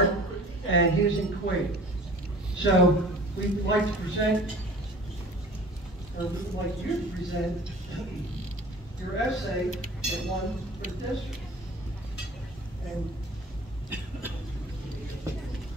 and he was in Kuwait. So we'd like to present, or we'd like you to present your essay that won for the district. And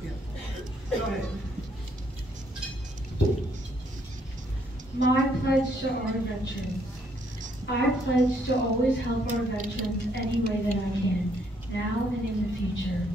yeah, go ahead. My pledge to our veterans. I pledge to always help our veterans any way that I can, now and in the future.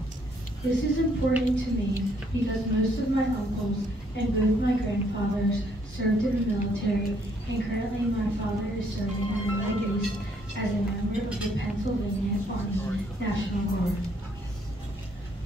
This is important to me because most of my uncles and both my grandfathers served in the military, and currently my father is serving in the Leg East as a member of the Pennsylvania Army National Guard.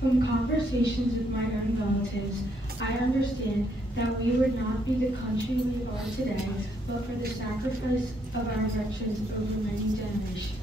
From conversations with my own relatives, I understand that we would not be the country we are today, but for the sacrifice of our veterans over many generations.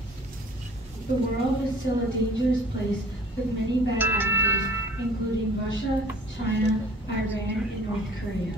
The world is still a dangerous place with many bad actors, including Russia, China, Iran, and North Korea.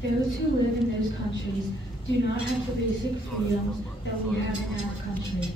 Those who live in those countries do not have the basic freedoms that we have in our country.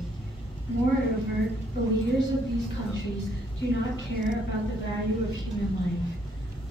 Moreover, the leaders of these countries do not care about the value of human life.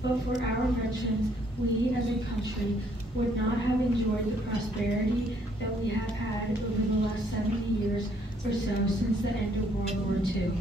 But for our veterans, we as a country would not have enjoyed the prosperity that we have had over the last 70 years or so since the end of World War II.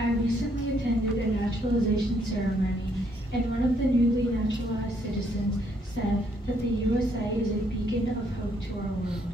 I recently attended a naturalization ceremony, and one of the newly naturalized citizens said that the USA is a beacon of hope to our world.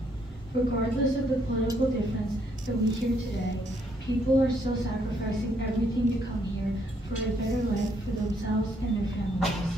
Regardless of the political difference that we hear today, people are still sacrificing everything to come here for a better life for themselves and their families.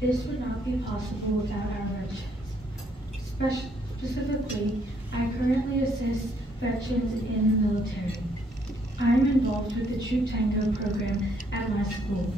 This would not be possible without our veterans. Specifically, I currently assist veterans in the military. I am involved with the Troop Tango program at my school.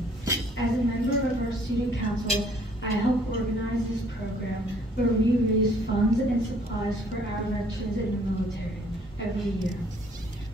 As a member of our student council, I help organize this program where we raise funds and supplies for our veterans in the military every year.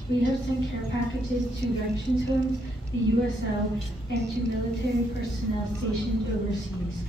We have sent care packages to veterans homes, the USO, and to military personnel stationed overseas.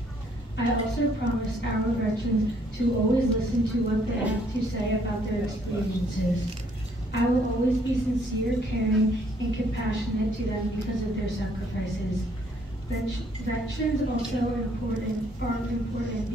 I also promise our veterans to always listen to what they have to say about their experiences. I will always be sincere, caring, and compassionate to them because of their sacrifices. Veterans also are important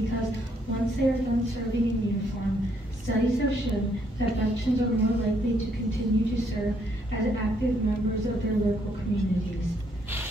because once they are done serving in uniform, studies have shown that veterans are more likely to continue to serve as active members of their local communities.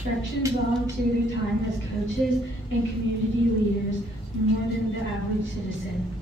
Veterans volunteer their time as coaches and community leaders more than the average citizen.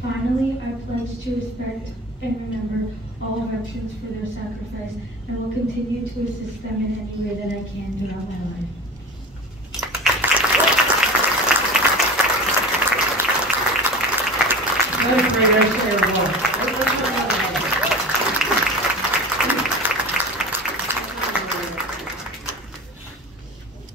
Finally, I pledge to respect and remember all veterans for their sacrifice and will continue to assist them in any way that I can throughout my life. That is great essay, everyone.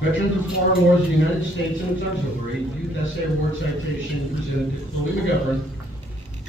Veterans of Foreign Wars of the United States and its auxiliary, Youth Essay Award citation presented to William McGovern,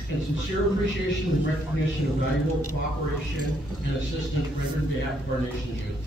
and sincere appreciation and recognition of valuable cooperation and assistance rendered on behalf of our nation's youth.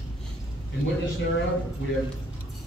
In witness thereof, we have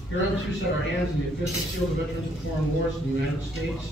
hereunto set our hands in the official seal of the Veterans of Foreign Wars of the United States,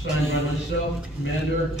signed by myself, Commander,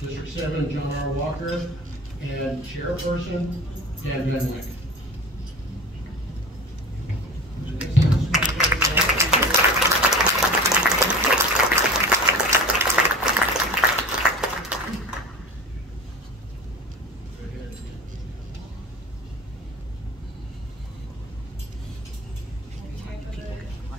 District 7, John R. Walker, and Chairperson, Dan Benwick.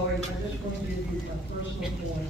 I just want to give you a personal point.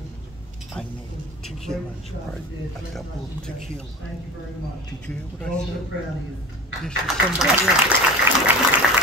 I made tequila, right? A couple of tequila. Thank you very much. Did you hear what I I'm said? so proud of you. This is somebody else.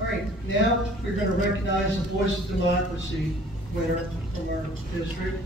All right, now we're going to recognize the Voice of Democracy winner from our district,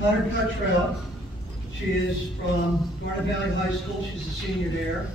Cottrell. She is from Garnet Valley High School. She's a senior there.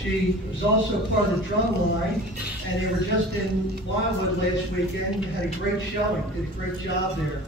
She was also part of the drum line, and they were just in Wildwood last weekend. Had a great showing, did a great job there.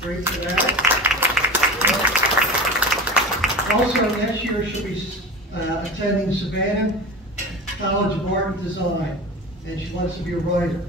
Great for that. Also, next year she'll be attending Savannah College of Art and Design, and she wants to be a writer.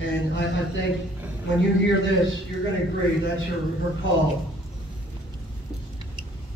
And I think when you hear this, you're going to agree that's her call.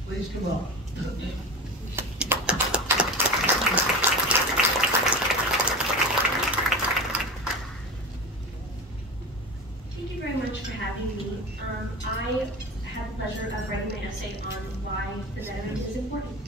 Please come up. Thank you very much for having me. I had the pleasure of writing my essay on why the veteran is important.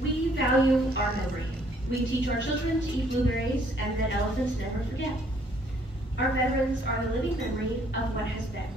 We value our memory. We teach our children to eat blueberries and that elephants never forget. Our veterans are the living memory of what has been.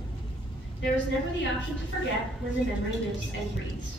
There is never the option to forget when the memory lives and breathes.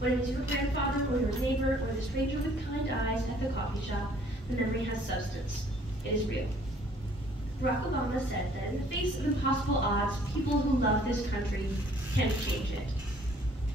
When it is your grandfather or your neighbor or the stranger with kind eyes at the coffee shop, the memory has substance. It is real. Barack Obama said that in the face of impossible odds, people who love this country can change it.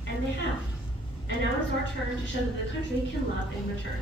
And they have. And now it's our turn to show that the country can love in return.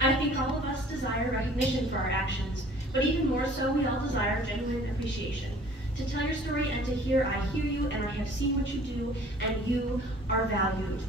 I think all of us desire recognition for our actions, but even more so, we all desire genuine appreciation. To tell your story and to hear, I hear you and I have seen what you do, and you are valued.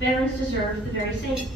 Veterans deserve the very same.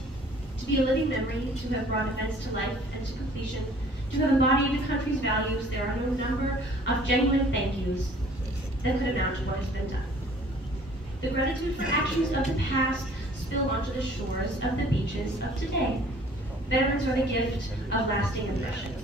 To be a living memory, to have brought events to life and to completion, to have embodied the country's values, there are no number of genuine thank yous that could amount to what has been done. The gratitude for actions of the past spill onto the shores of the beaches of today. Veterans are the gift of lasting impression.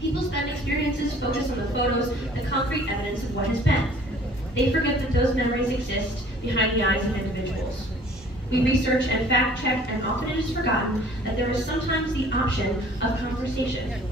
People spend experiences focused on the photos, the concrete evidence of what has been. They forget that those memories exist behind the eyes of individuals. We research and fact check, and often it is forgotten that there is sometimes the option of conversation.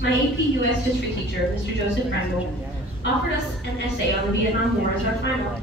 My AP US history teacher, Mr. Joseph Randall, offered us an essay on the Vietnam War as our final.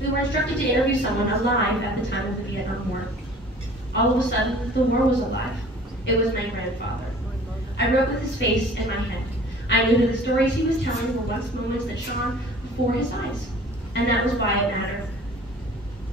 We were instructed to interview someone alive at the time of the Vietnam War. All of a sudden, the war was alive. It was my grandfather. I wrote with his face in my head. I knew that the stories he was telling were once moments that shone before his eyes, and that was why it mattered.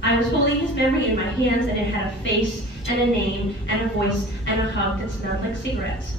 I was holding his memory in my hands, and it had a face and a name and a voice and a hug that smelled like cigarettes.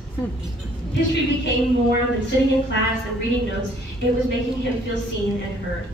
History became more than sitting in class and reading notes. It was making him feel seen and heard.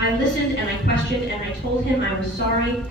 I listened and I questioned and I told him I was sorry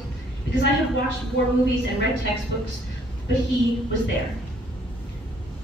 because I have watched war movies and read textbooks, but he was there.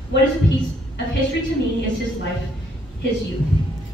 What is a piece of history to me is his life, his youth.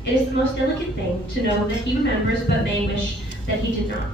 It is the most delicate thing to know that he remembers but may wish that he did not.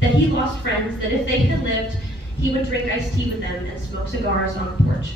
That he lost friends, that if they had lived, he would drink iced tea with them and smoke cigars on the porch.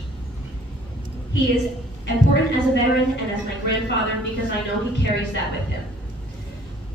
He is important as a veteran and as my grandfather because I know he carries that with him.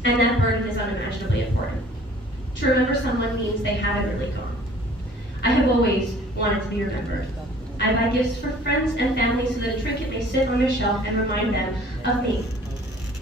And that burden is unimaginably important. To remember someone means they haven't really gone. I have always wanted to be remembered. I buy gifts for friends and family so that a trinket may sit on their shelf and remind them of me.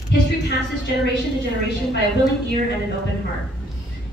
History passes generation to generation by a willing ear and an open heart.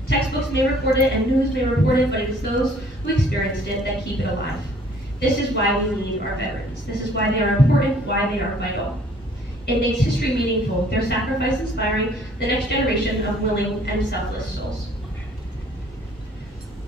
Textbooks may record it and news may report it, but it is those who experienced it that keep it alive. This is why we need our veterans. This is why they are important, why they are vital. It makes history meaningful, their sacrifice inspiring the next generation of willing and selfless souls.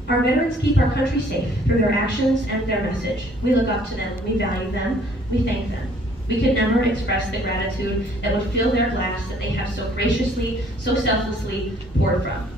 Our veterans keep our country safe through their actions and their message. We look up to them, we value them, we thank them. We could never express the gratitude that would fill their glass that they have so graciously, so selflessly poured from.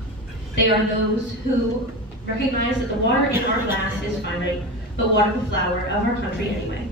They are those who recognize that the water in our glass is finite, but water the flower of our country anyway.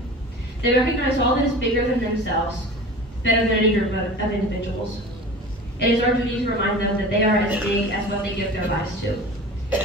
They recognize all that is bigger than themselves, better than any group of individuals. It is our duty to remind them that they are as big as what they give their lives to.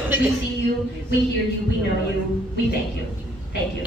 We see you, we hear you, we know you, we thank you. Thank you.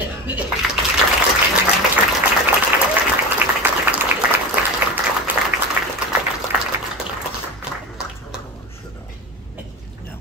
No,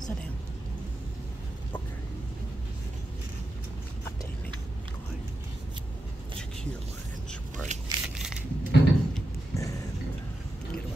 sit down. Okay. I'm taping. Quiet. Tequila and Sprite. And get away.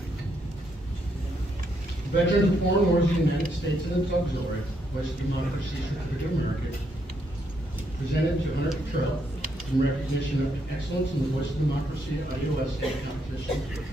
Veterans of foreign wars of the United States and its auxiliary, West Democracy Certificate of Merit, presented to Hunter Cottrell in recognition of excellence in the Voice of Democracy Audio Essay Competition.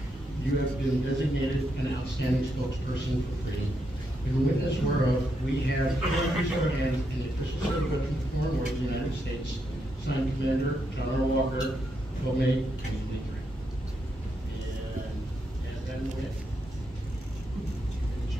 You have been designated an outstanding spokesperson for freedom. In witness whereof, we have copies of and the official certificate from the Foreign Wars of the United States, signed Commander John R. Walker, Homemade, and as been with. So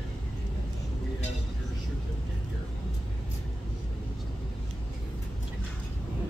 we have your certificate here.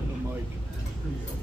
The mic. There you go.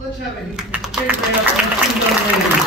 Let's have a big round for our two young ladies.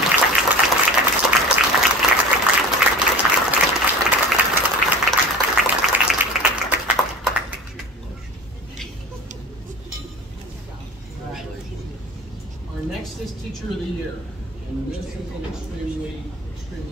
Our next is Teacher of the Year, and this is an extremely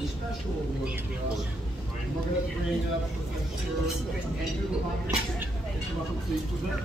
special award for us. And we're going to bring up Professor Andrew Laverty. Come up and please present.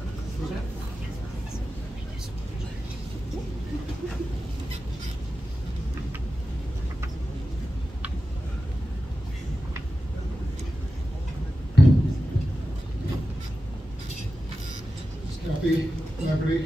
Kathy Laverty.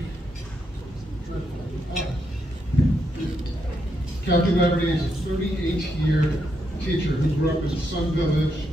Kathy Laverty is a 38-year teacher who grew up in Sun Village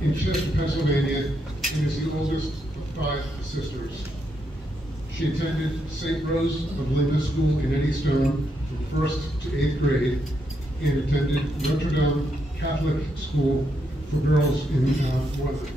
in Chester, Pennsylvania, and is the oldest of 5 sisters. She attended St. Rose of Lima School in Eddystone from 1st to 8th grade and attended Notre Dame Catholic School for girls in London.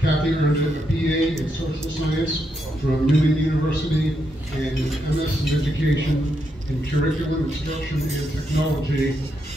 Kathy earned a BA in Social Science from Newman University and an MS in Education in Curriculum Instruction and Technology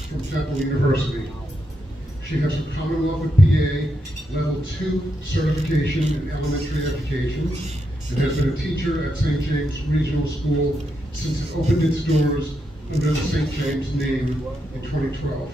from Temple University. She has a Commonwealth of PA Level 2 certification in elementary education and has been a teacher at St. James Regional School since it opened its doors under the St. James name in 2012.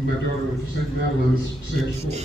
My daughter went to St. Madeline's, same school.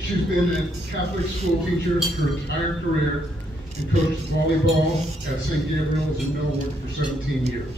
She's been a Catholic school teacher her entire career and coached volleyball at St. Gabriel's in Millwood for 17 years.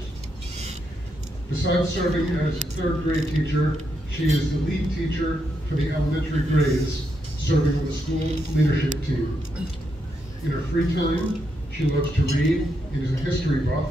Besides serving as a 3rd grade teacher, she is the lead teacher for the elementary grades, serving with the school leadership team. In her free time, she loves to read and is a history buff.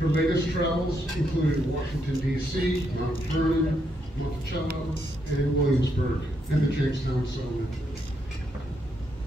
Her latest travels included Washington, D.C., Mount Vernon, Monticello, and Williamsburg, and the Jamestown settlement.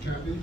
Kathy?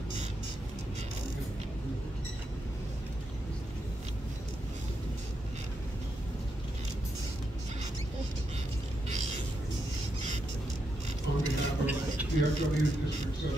On behalf of VFW District 7,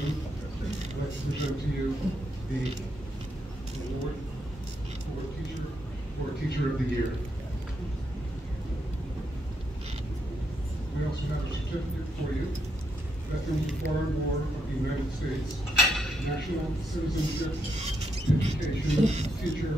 I'd like to present to you the award for Teacher of the Year. We also have a certificate for you, Veterans of Foreign War of the United States, National Citizenship Education Teacher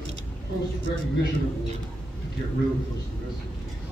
Post-Recognition Award, to get really close to this,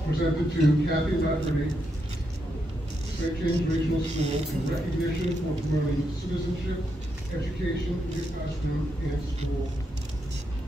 presented to Kathy Laverty, St. James Regional School, in recognition for promoting citizenship, education in the classroom and school.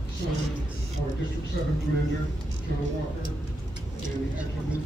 Signed our District 7 Commander, John Walker, and the Adjutant,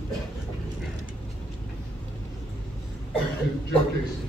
Joe Casey.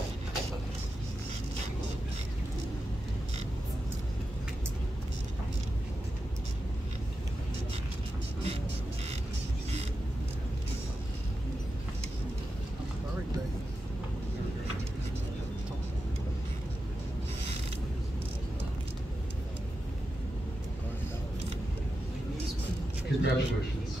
Congratulations.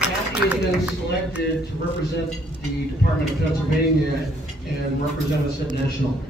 Kathy has been selected to represent the Department of Pennsylvania and represent us at National.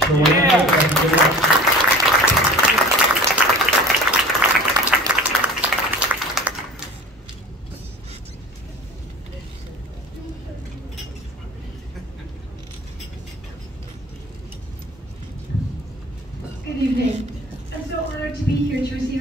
So we're going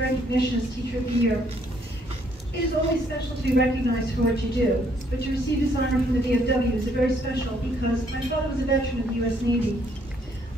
recognition as Teacher of the Year. It is always special to be recognized for what you do, but to receive this honor from the VFW is very special because my father was a veteran of the U.S. Navy.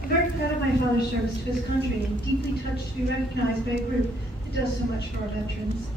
I'm very proud of my father's service to his country and deeply touched to be recognized by a group that does so much for our veterans.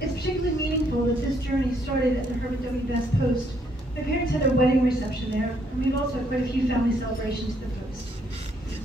It's particularly meaningful that this journey started at the Herbert W. Best Post. My parents had a wedding reception there, and we've also had quite a few family celebrations at the post.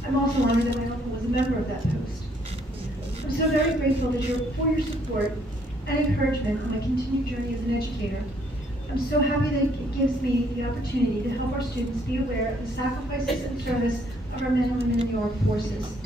I'm also honored that my uncle was a member of that post. I'm so very grateful for your support and encouragement on my continued journey as an educator. I'm so happy that it gives me the opportunity to help our students be aware of the sacrifices and service of our men and women in the armed forces.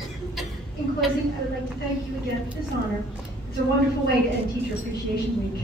In closing, I would like to thank you again for this honor. It's a wonderful way to end Teacher Appreciation Week.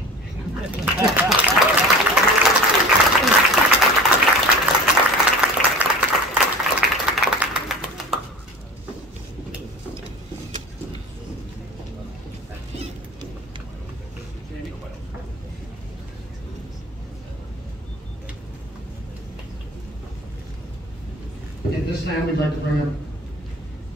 At this time, we'd like to bring up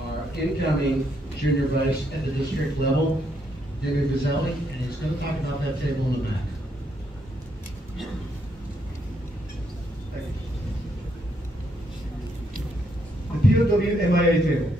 our incoming junior vice at the district level, David Vizzelli, and he's going to talk about that table in the back. The POW MIA table.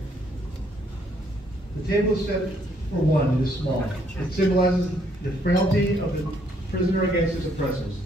The table is set for one, it is small. It symbolizes the frailty of the prisoner against his oppressors.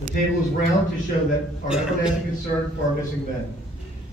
The table is round to show that our everlasting concern for our missing men.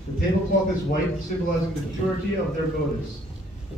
The tablecloth is white, symbolizing the purity of their motives.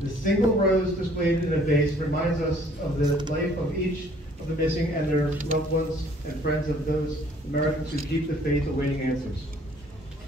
The single rose displayed in a vase reminds us of the life of each of the missing and their loved ones and friends of those Americans who keep the faith awaiting answers.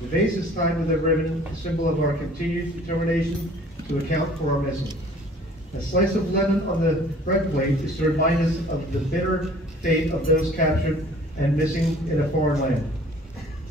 The vase is tied with a ribbon, a symbol of our continued determination to account for our missing. A slice of lemon on the bread plate is to remind us of the bitter fate of those captured and missing in a foreign land.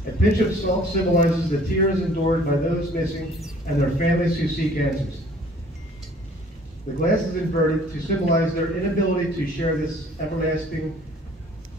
A pinch of salt symbolizes the tears endured by those missing and their families who seek answers. The glass is inverted to symbolize their inability to share this everlasting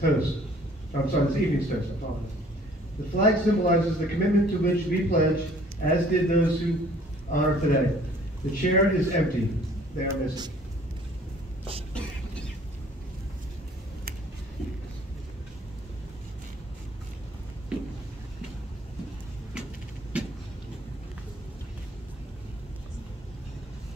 toast. This evening's toast, I apologize. The flag symbolizes the commitment to which we pledge, as did those who honor today. The chair is empty. They are missing.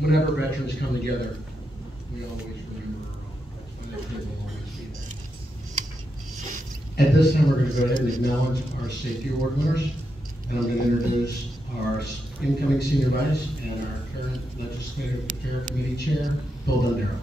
Whenever veterans come together, we always remember when they will always be there. At this time, we're going to go ahead and acknowledge our safety award winners, and I'm going to introduce our incoming senior vice and our current legislative affairs committee chair, Bill Dondero.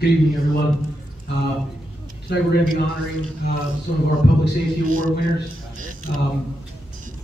Good evening, everyone. Tonight we're going to be honoring some of our public safety award winners.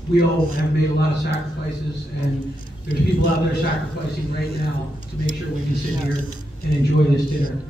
We all have made a lot of sacrifices, and there's people out there sacrificing right now to make sure we can sit here and enjoy this dinner.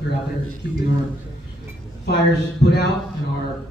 They're out there keeping our fires put out and our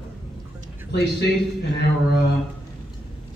place safe and our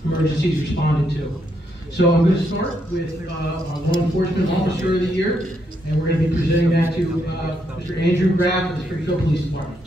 emergencies responded to. So I'm going to start with our Law Enforcement Officer of the Year, and we're going to be presenting that to Mr. Andrew Graff of the Springfield Police Department.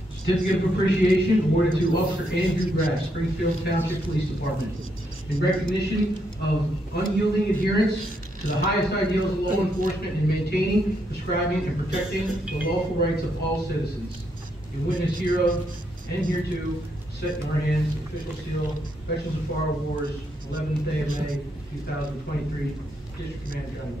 Certificate of Appreciation awarded to Officer Andrew Graff, Springfield Township Police Department, in recognition of unyielding adherence to the highest ideals of law enforcement in maintaining, prescribing, and protecting the lawful rights of all citizens. In witness hereof and hereto, set in our hands the official seal, Veterans of Foreign Wars, 11th day of May, 2023, District Commander Johnnie.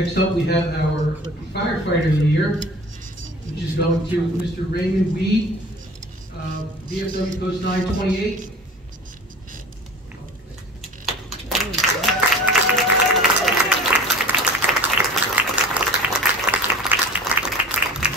Next up, we have our firefighter of the year, which is going to Mr. Raymond Weed, VFW Post 928.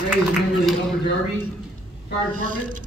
Ray is a member of the Upper Darby Fire Department,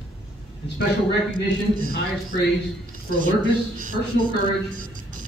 and special recognition and highest praise for alertness, personal courage,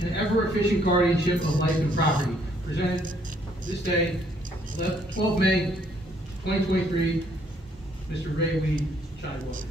and ever-efficient guardianship of life and property. Presented this day, 12 May 2023, Mr. Ray Weed, Johnnie Walker.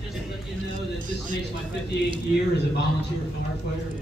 Just to let you know that this makes my 58th year as a volunteer firefighter.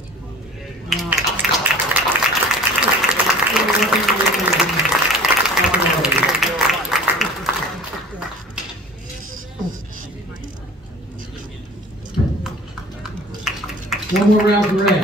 One more round for Ray.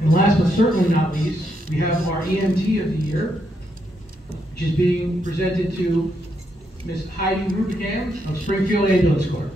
And last but certainly not least, we have our EMT of the year, which is being presented to Miss Heidi Rubincam of Springfield Ambulance Corps.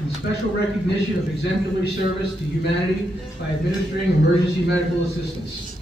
In special recognition of exemplary service to humanity by administering emergency medical assistance.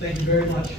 Thank you very much.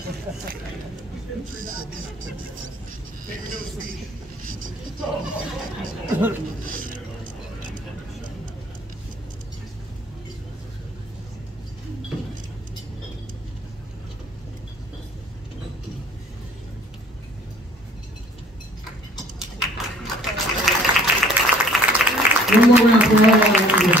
One more round for all our winners.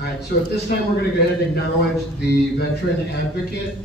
All right, so at this time, we're going to go ahead and acknowledge the veteran advocate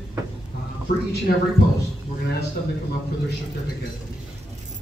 for each and every post. We're going to ask them to come up for their certificate.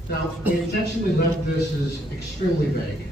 Now, we intentionally left this as extremely vague.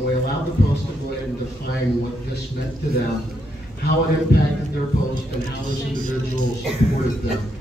We allowed the post to go ahead and define what this meant to them, how it impacted their post, and how this individual supported them.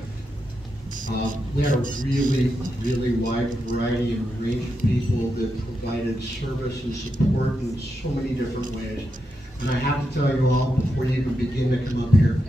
We had a really, really wide variety and range of people that provided service and support in so many different ways. And I have to tell you all, before you even begin to come up here,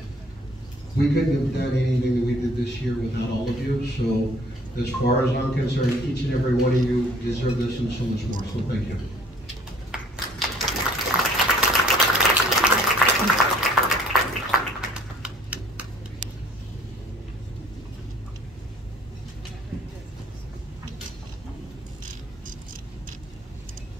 we couldn't have done anything that we did this year without all of you. So as far as I'm concerned, each and every one of you deserve this and so much more. So thank you.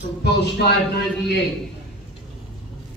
From Post 598,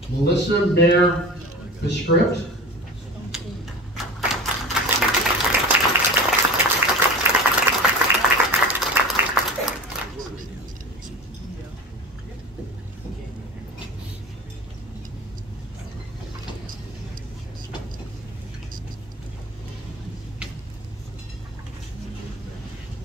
Melissa Mayer Prescript.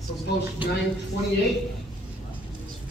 From Post 928,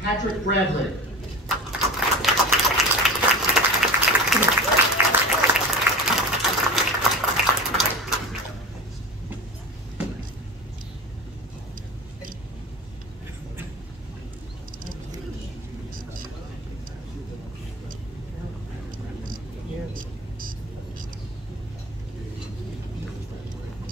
Patrick Bradley.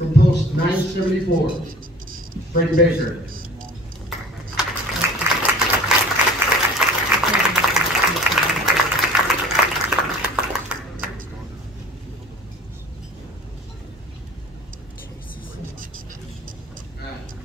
From post 974, Freddie Baker.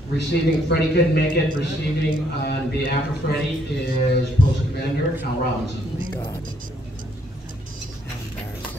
Receiving, Freddie couldn't make it. Receiving on behalf of Freddie is Post Commander Al Robinson. Oh my God. How embarrassing.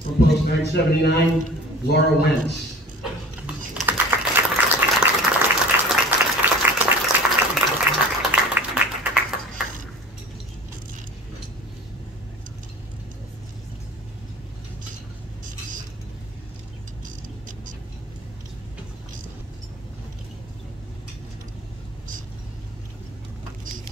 From Post 979, Laura Wentz.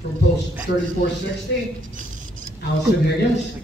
From post 3460, Allison Higgins.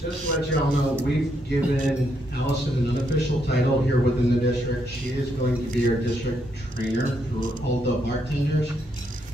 Just to let you all know, we've given Allison an unofficial title here within the district. She is going to be our district trainer for all the bartenders,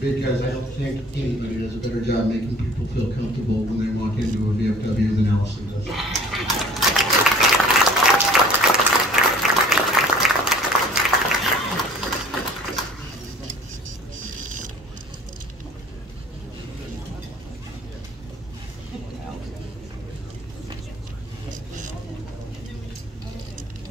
because I don't think anybody does a better job making people feel comfortable when they walk into a VFW than Allison does.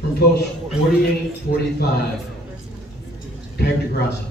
From post 4845, Peg DeGrasse.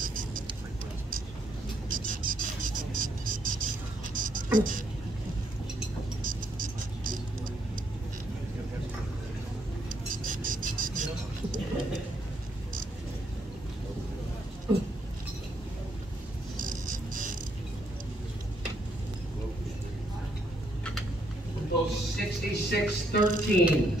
Post 6613,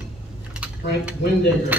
Frank Windigger.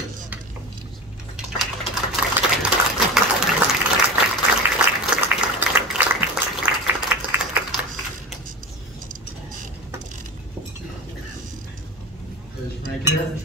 There's Frank here.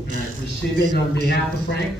All right, receiving on behalf of Frank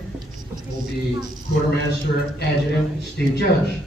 will be Quartermaster Adjutant Steve Judge.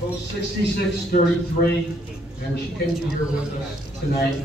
Post 6633, and she can be here with us tonight,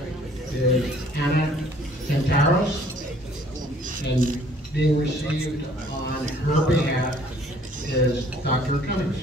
is Anna Santaros, and being received on her behalf is Dr. Cummings.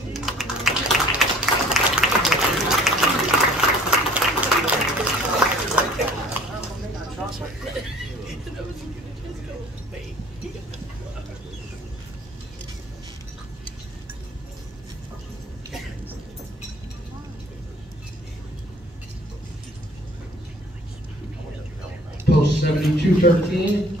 Post 7213,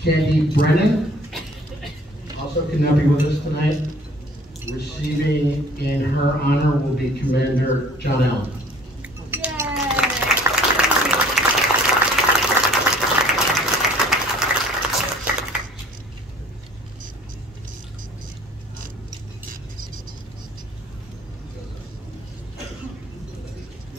Candy Brennan, also could not be with us tonight. Receiving in her honor will be Commander John Allen.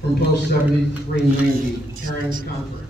From post 7390, Karen Comfort.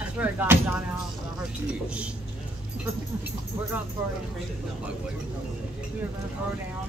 I swear to God, Johnnie, I'll hurt you. We're going to throw down. We're going to throw down.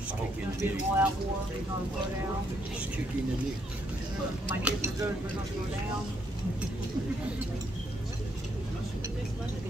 It's going to be an all-out war. We're going to throw down. My knees are good. We're going to throw down.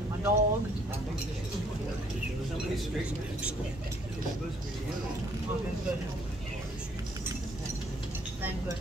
My dog. Okay, good. Thank good.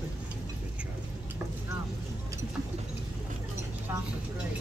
Sounds great.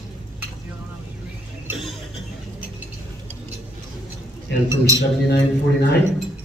And from 7949,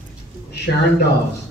Sharon Dawes.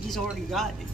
He's already got it.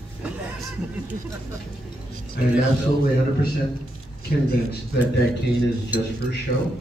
I am absolutely 100% convinced that that cane is just for show.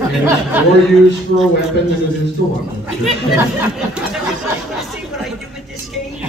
And it's more used for a weapon than it is to weapon. See what I do with this cane?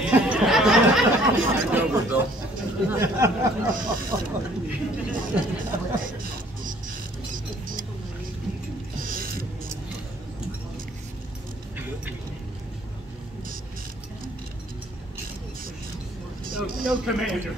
No, Commander.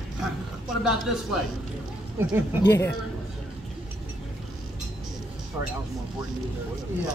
What about this way? Yeah. Sorry, I was more important than you there.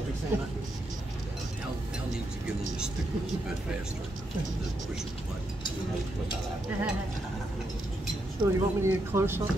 Yeah. Al needs to get a little sticker a bit faster than push the button. So you want me to get close on?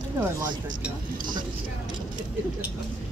I know I like that guy.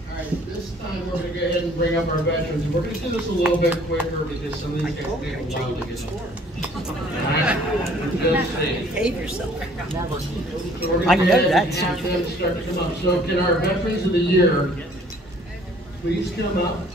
All right, this time we're going to go ahead and bring up our veterans. And we're going to do this a little bit quicker because some of these guys take a while to get started. Behave yourself. So I know that. Have them start to come up. So can our veterans of the year please come up?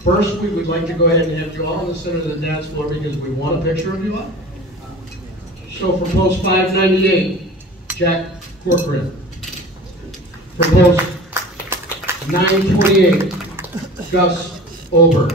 First, we would like to go ahead and have you all in the center of the dance floor because we want a picture of you up. So for post 598, Jack Corcoran. For post 928, Gus Ober.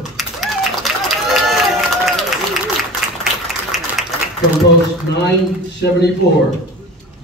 From post 974,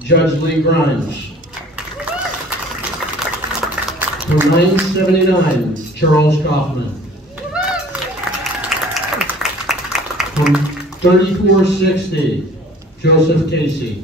Judge Lee Grimes. From 979, Charles Kaufman. From 3460, Joseph Casey.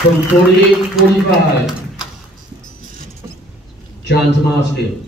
From 4845, John Tomasky.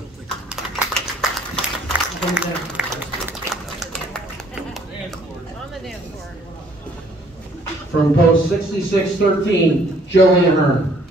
From post 6613, Joe Ahern.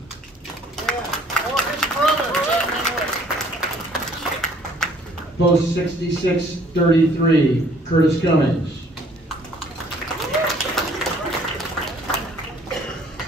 Post 6633, Curtis Cummings.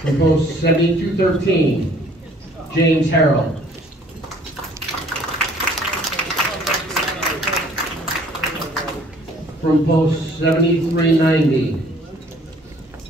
From post 7213, James Harrell. From post 7390,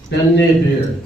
Ben Napier.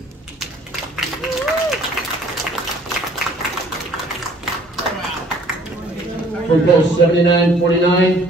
From post 7949,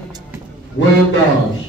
William Dondero.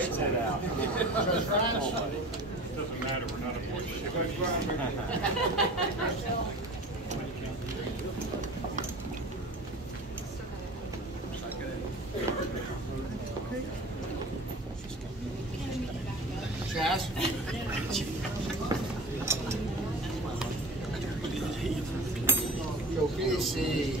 see.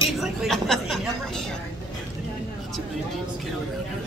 He's like, wait, never. Too many people count out here.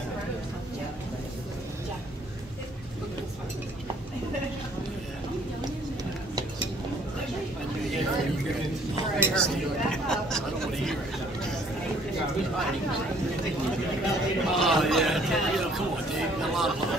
Oh, yeah. You know, come on, Dave. A lot of love.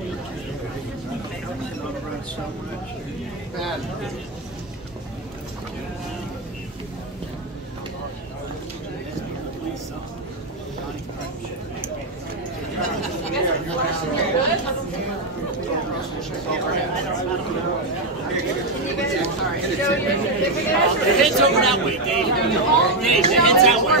The head's over that way, Dave. Dave, the head's that way.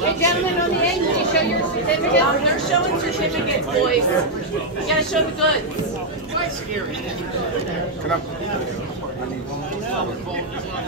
Hey, gentlemen on the end, can you show your certificates? They're showing certificates, boys. You gotta show the goods. Quite scary.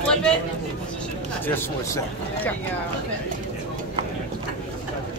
Flip it. Just for a second. There you go.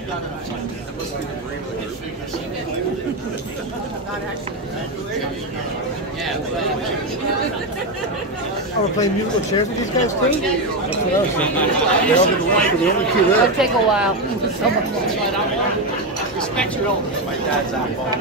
Not actually. Oh, we're playing musical chairs with these guys too? That's what I was thinking. They all get to watch, the only two there. It'll take a while. Respect your elders. My dad's on ball.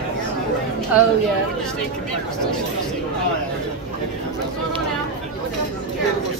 Oh, yeah. State commander. Come on out.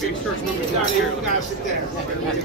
Big church moving down here. We gotta sit there. Can we get the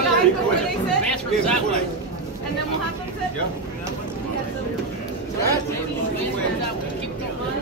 guy before they sit? That way. And then we'll have them sit? Yeah.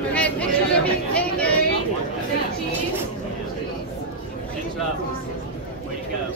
Okay, picture of me. Hey, Gary. Say cheese. Hands up. Way to go.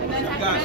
And then have them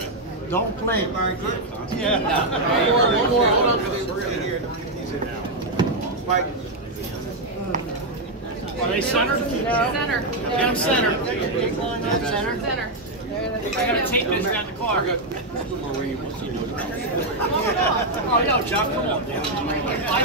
sit. Don't play, very good. Yeah. One more. Hold on. Spike. Are they centered? No. Center. Get them centered. Center. Center. I got a tape measure out in the car. Oh, no, Chuck, come on. I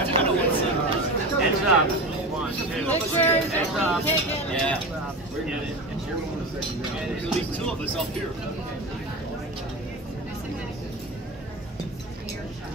do know what's center. Heads up. 1, 2. Heads up. Yeah. There's at least 2 of us up here.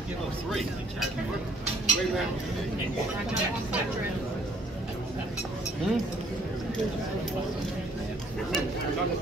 Give us 3. Wait, man.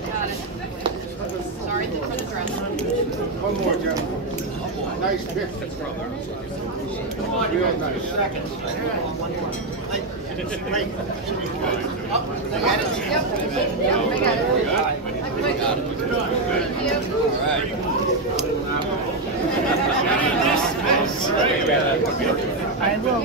Got it. Sorry for the dress. One more, Jeff. Nice picture. Real nice. Seconds. Yep, I got it. I will.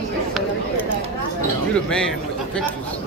You're the man with the pictures.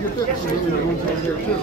Your pictures are really the ones over there too.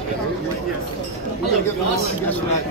We're going to get the ones that gets back.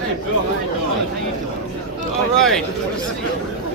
Hey, Bill, how you doing? How you doing? All right.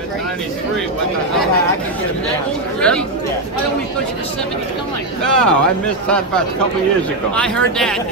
93, what the hell? I can get him down. Really? I only thought you were 79. No, I missed that about a couple years ago. I heard that.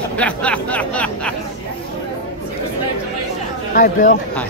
Hi, Bill. Hi.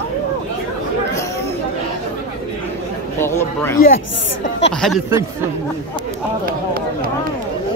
Paula Brown. Yes. I had to think for you.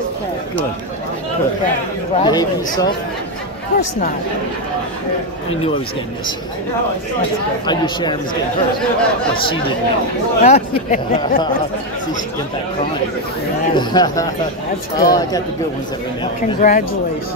Okay. Good. Okay. Behave yourself? Of course not. I knew I was getting this. I knew Sharon was getting hurt, but she didn't know. See, she went back crying. That's good. Oh, I got the good ones that were now. Congratulations.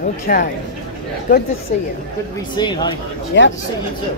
Okay. Good to see you. Good to be seen, honey. Yep. Good to see you too.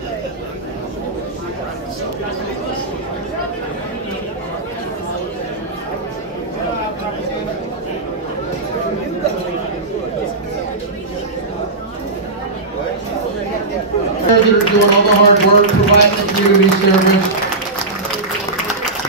They're doing all the hard work, providing community service.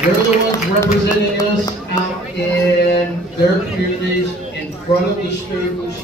They're the ones representing us out in their communities, in front of the students,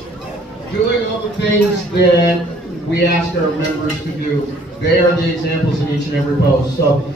doing all the things that we ask our members to do. They are the examples in each and every post. So,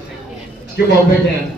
give them all a big hand.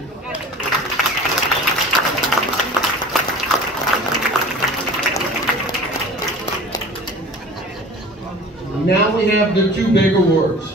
Now we have the 2 big awards.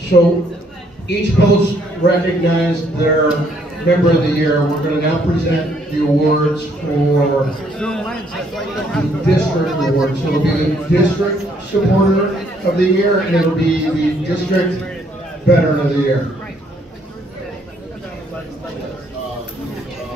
So each post recognized their member of the year. We're going to now present the awards for the district awards. So it'll be the district supporter of the year, and it'll be the district veteran of the year.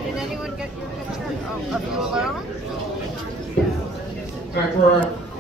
Did anyone get your picture of you alone? All right, for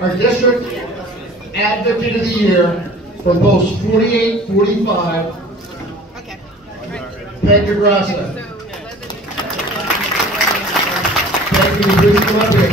our district advocate of the year from post 4845. Okay. Thank you, Grassa. Thank you, please come up here.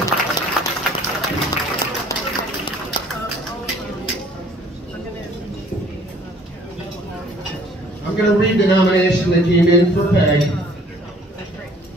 I'm going to read the nomination that came in for Peg.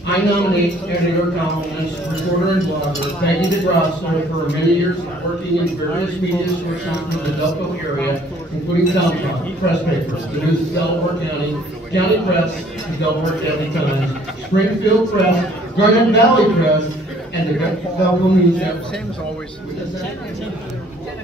I nominate editor, columnist, reporter, and blogger Peggy DeGrasso for many years of working in various media sources in the Delco area, including Township, press papers, the News of Delaware County, County Press, the Delaware County Times, Springfield Press, Garnet Valley Press, and the Delco Museum. Same as always.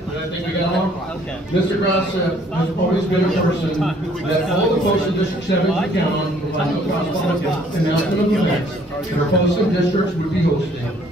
I think we got along? Okay. Mr. Graff has always been a person that all the posts in District 7 can count on to find the cross-public announcement of events that our posts and districts would be hosting.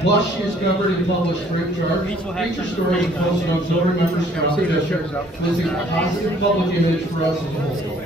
Plus, she has covered and published free of charge feature stories and posted on auxiliary members throughout the district, listing a positive public image for us as a whole.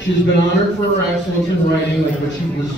She has been honored for her excellence in writing, like which she was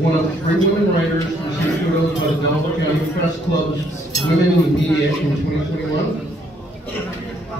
one of 3 women writers who received kudos by the Delaware County Press Club's Women in Media in 2021.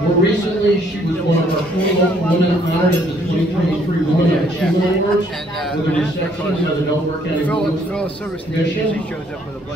More recently, she was one of our 4 local women honored at the 2023 Women Achievement Awards with a reception by the Delaware County Women's Commission.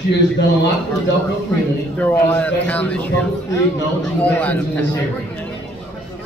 She has done a lot for the Delco community, They're all out of town especially this for year. publicly acknowledging All out veterans of in this town. area.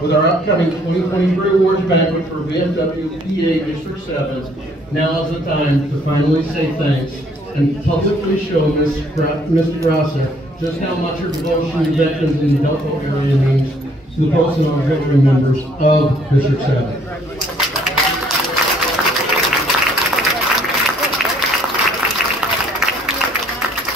With our upcoming 2023 awards banquet for VFW PA District 7, now is the time to finally say thanks and publicly show Mr. Grassa just how much her devotion to veterans in the Delco area means to the post and auxiliary members of District 7.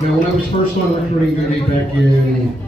Now, when I was first on recruiting duty back in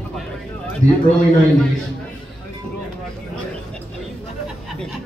the early 90s,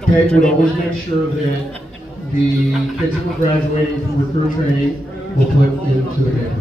Peg would always make sure that the kids that were graduating from recruit training were put into the paper.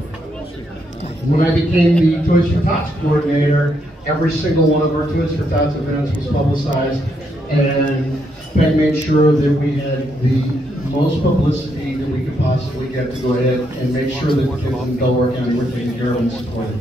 When I became the Toys for Tots coordinator, every single one of our Toys for Tots events was publicized, and Peg made sure that we had the most publicity that we could possibly get to go ahead and make sure that the kids in Delaware County were taken care of and supported.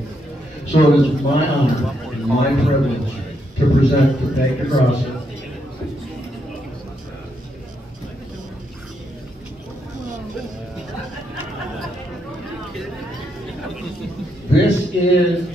So it is my honor and my privilege to present to Peg DeGrasso This is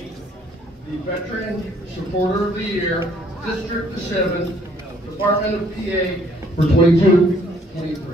the Veteran Supporter of the Year, District 7, Department of PA for 22-23.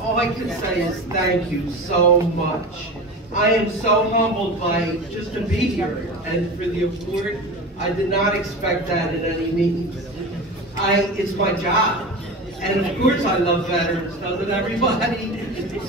All I can say is thank you so much. I am so humbled by just to be here and for the award. I did not expect that at any means. It's my job. And of course I love veterans, doesn't everybody?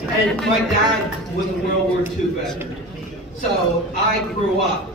And my dad was a World War II veteran. So I grew up.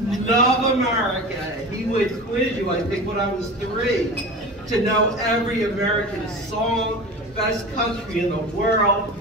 Love America. He would quiz you, I think, when I was 3, to know every American song, best country in the world.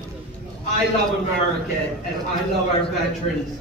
I love America, and I love our veterans,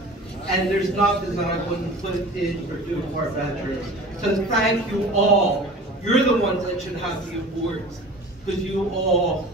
and there's nothing that I wouldn't put in or do for our veterans. So thank you all. You're the ones that should have the awards, because you all,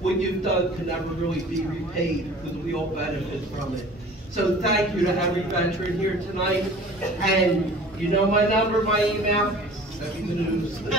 what you've done can never really be repaid, because we all benefit from it. So thank you to every veteran here tonight, and you know my number, my email, send me the news. Thank you,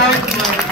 everybody.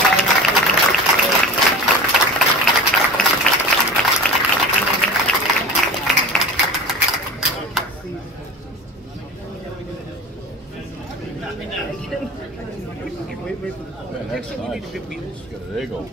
Man, that's nice. There you go.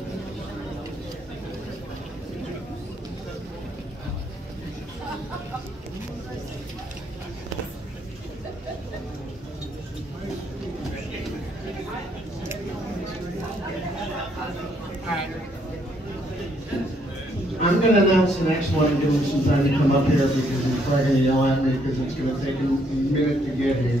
I'm going to announce the next one and give them some time to come up here because they're probably going to yell at me because it's going to take them a minute to get here.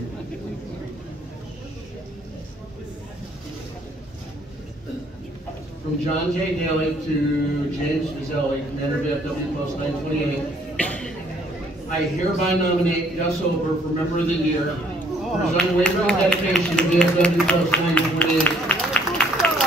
From John J. Daly to James Vizzelli, Commander VFW Post 928, I hereby nominate Gus Ober for Member of the Year for his unwavering dedication to VFW Post 928.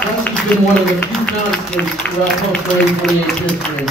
Gus has been one of the few constants throughout Post 928 history.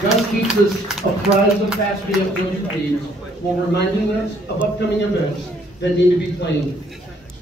Gus keeps us apprised of past VFW deeds while reminding us of upcoming events that need to be planned.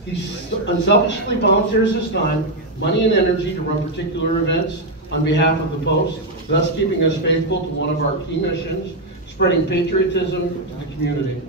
He unselfishly volunteers his time, money, and energy to run particular events on behalf of the Post, thus keeping us faithful to one of our key missions, spreading patriotism to the community.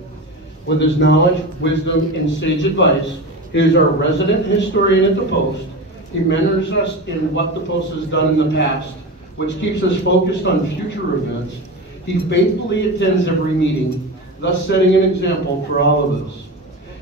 With his knowledge, wisdom, and sage advice, he is our resident historian at the Post. He mentors us in what the Post has done in the past, which keeps us focused on future events. He faithfully attends every meeting, thus setting an example for all of us.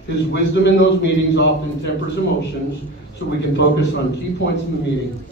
His wisdom in those meetings often tempers emotions, so we can focus on key points in the meeting.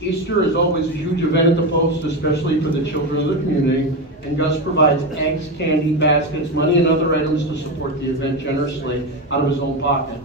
Easter is always a huge event at the Post, especially for the children of the community, and Gus provides eggs, candy, baskets, money, and other items to support the event generously out of his own pocket.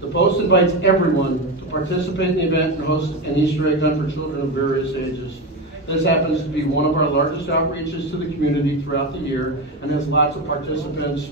The Post invites everyone to participate in the event and host an Easter egg hunt for children of various ages. This happens to be one of our largest outreaches to the community throughout the year and has lots of participants.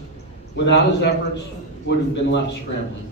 Without his efforts, would have been left scrambling.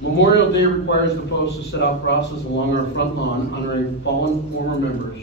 Memorial Day requires the Post to set out crosses along our front lawn honoring fallen former members.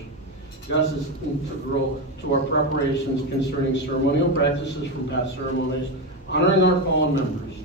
Gus is integral to our preparations concerning ceremonial practices from past ceremonies, honoring our fallen members.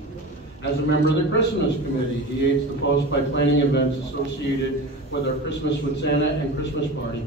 As a member of the Christmas Committee, he aids the Post by planning events associated with our Christmas with Santa and Christmas party.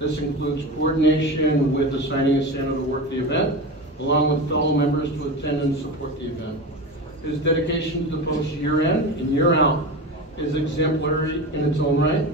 This includes coordination with assigning a Santa to work the event, along with fellow members to attend and support the event. His dedication to the Post year in and year out is exemplary in its own right.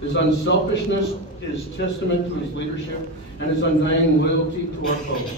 His unselfishness is testament to his leadership and his undying loyalty to our Post.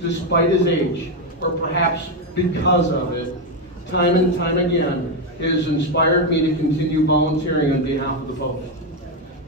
Despite his age, or perhaps because of it, time and time again, it has inspired me to continue volunteering on behalf of the Post.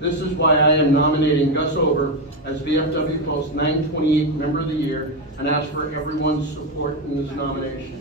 This is why I am nominating Gus Ober as VFW Post 928 Member of the Year and ask for everyone's support in this nomination.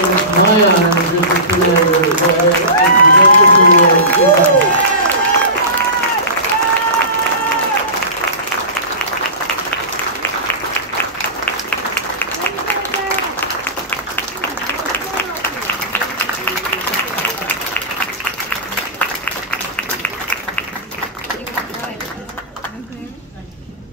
It is my honor as District Commander to go ahead and present this award to Gus.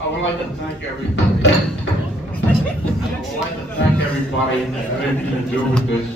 I would like to thank everybody. That had anything to do with this.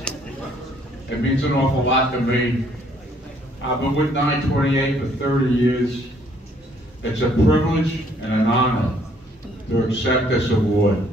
It means an awful lot to me. I've been with 928 for 30 years. It's a privilege and an honor to accept this award.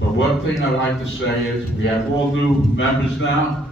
But one thing I'd like to say is we have all new members now,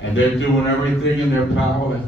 and they're doing everything in their power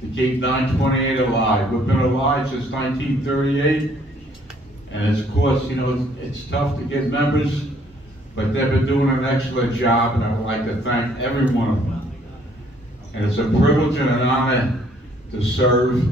to keep 928 alive. We've been alive since 1938, and it's, of course, you know, it's tough to get members, but they've been doing an excellent job, and I would like to thank every one of them. And it's a privilege and an honor to serve,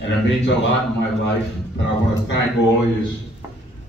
and it means a lot in my life, but I want to thank all of you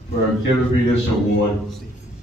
for giving me this award.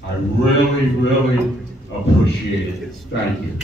I really, really appreciate it. Thank you.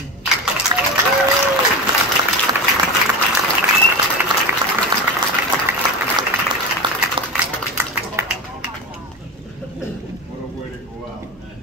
What a way to go out, man.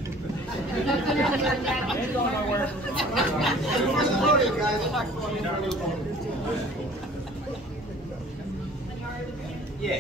Yeah.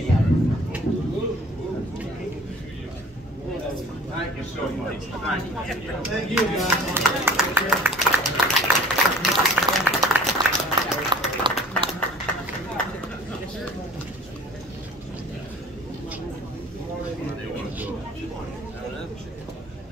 Thank you so much. Thank you. Thank you, guys.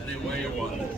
Any way you want it.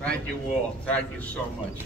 Thank you all. Thank you so much.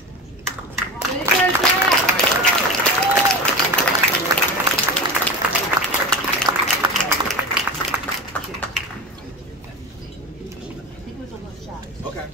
Okay.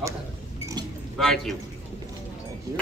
Okay. Thank you. Thank you.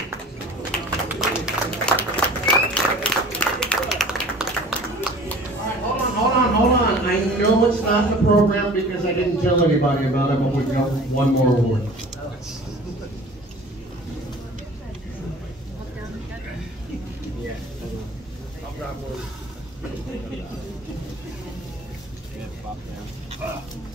Hold on. I know it's not in the program because I didn't tell anybody about it, but we've got one more award.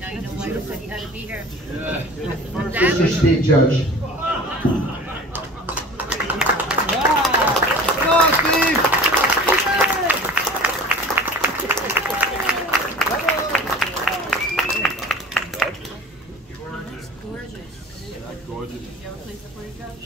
Now you know why you said you had to be here. This is Steve Judge.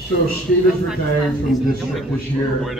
So Steve is retiring from district this year. As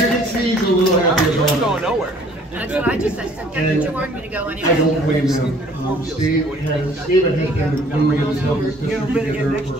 you can see, he's a little happy about it. He's going nowhere. That's what I just said. Did you want me to go anyway? I don't blame him. Stephen has been the glue that has held this district together for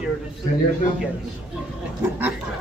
10 years now.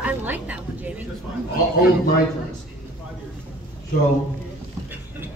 I like that one, Jamie. All of my time. So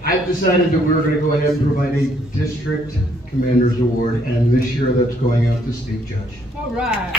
I've decided that we're going to go ahead and provide a district commander's award, and this year that's going out to Steve Judge. All right.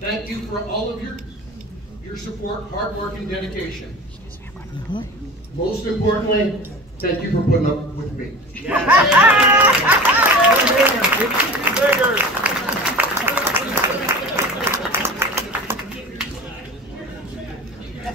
Thank you for all of your support, hard work, and dedication. Most importantly, thank you for putting up with me.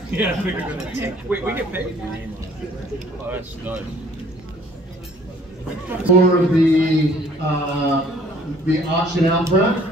Yeah, wait, we get paid? Oh, that's nice. For the auction out front,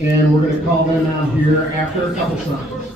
and we're going to call them out here after a couple songs.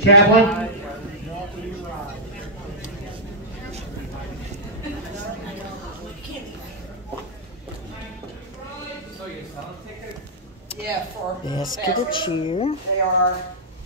Chaplain. Yeah, for basket of cheer. They are,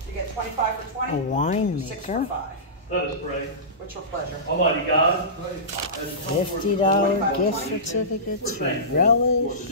you get 25 for 20. A winemaker. 6 for 5. Let us pray. What's your pleasure? Almighty God. $50 gift certificate to Relish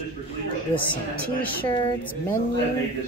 with some t-shirts, menu,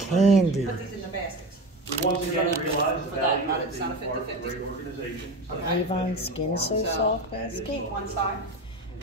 candy. Put these in the baskets. We once again realize the value of It's not a being part of a 50-50. great organization. Avon Skin So Soft basket. Keep one side.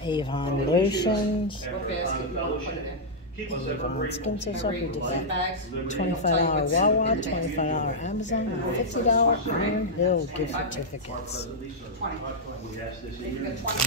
Avon lotions. What basket? Put it in. Avon Skin So Soft. We did that. $25 Wawa, $25 Amazon, and $50 Iron Hill gift certificates.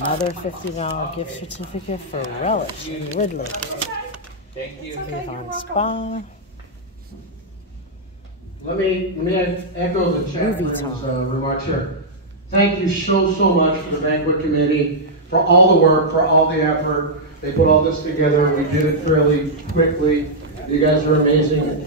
Another $50 gift certificate for Relish in Woodley. Thank you. Avon Spa. Let me echo the chaplain's remarks here. Thank you so much for the banquet committee, for all the work, for all the effort. They put all this together. We did it fairly quickly. You guys are amazing.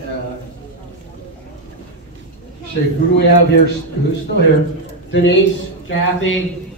Who do we have here? Who's still here? Denise, Kathy,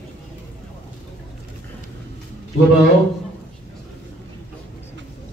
LeBeau,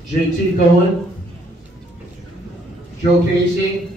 JT Cohen, Joe Casey,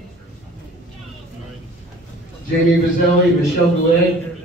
Jamie Vizzelli, Michelle Goulet,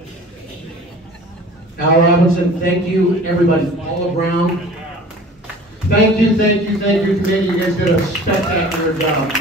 Al Robinson. Thank you, everybody. Paula Brown. Thank you, committee. You guys did a spectacular job.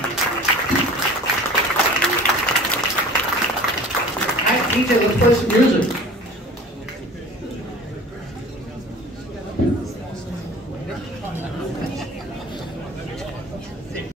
DJ, let's play some music.